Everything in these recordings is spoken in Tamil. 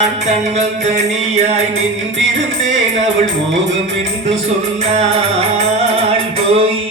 நான் தன்னந்தனியாய் நின்றிருந்தேன் அவள் மோகம் என்று சொன்னாள் போய்.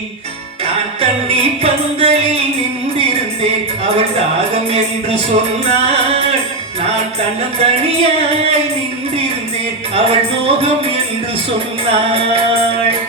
நான் தண்ணி பந்தலில் நின்றிருந்தேன் அவள் தாகம் என்று சொன்னாள். நான் தன்னந்தனியாய் நின்றிருந்தேன் அவள் மோகம் என்று சொன்னாள்.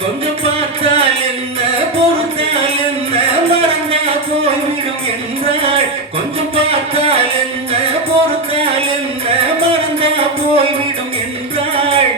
கொஞ்சம் பார்த்தால் என்ன பொறுத்தால் என்ன மறந்தா போய்விடும் என்றாள். கொஞ்சம் பார்த்தால் என்ன பொறுத்தால் என்ன மறந்தா போய்விடும் என்றாள்.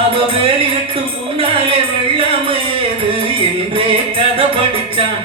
அவ வேலிகட்டும் முன்னாலே வெள்ளாமையேது என்றே கதை படிச்சான்.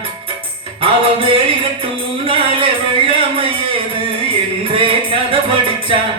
அவ வேலிகட்டும் முன்னாலே வெள்ளாமையேது என்றே கதை படிச்சான்.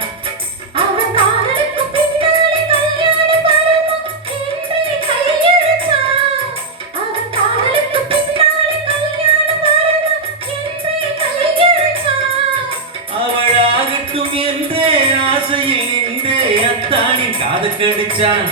அவளாகட்டும் என்றே ஆசையில் நின்றே அத்தானின் காது கடிச்சான்.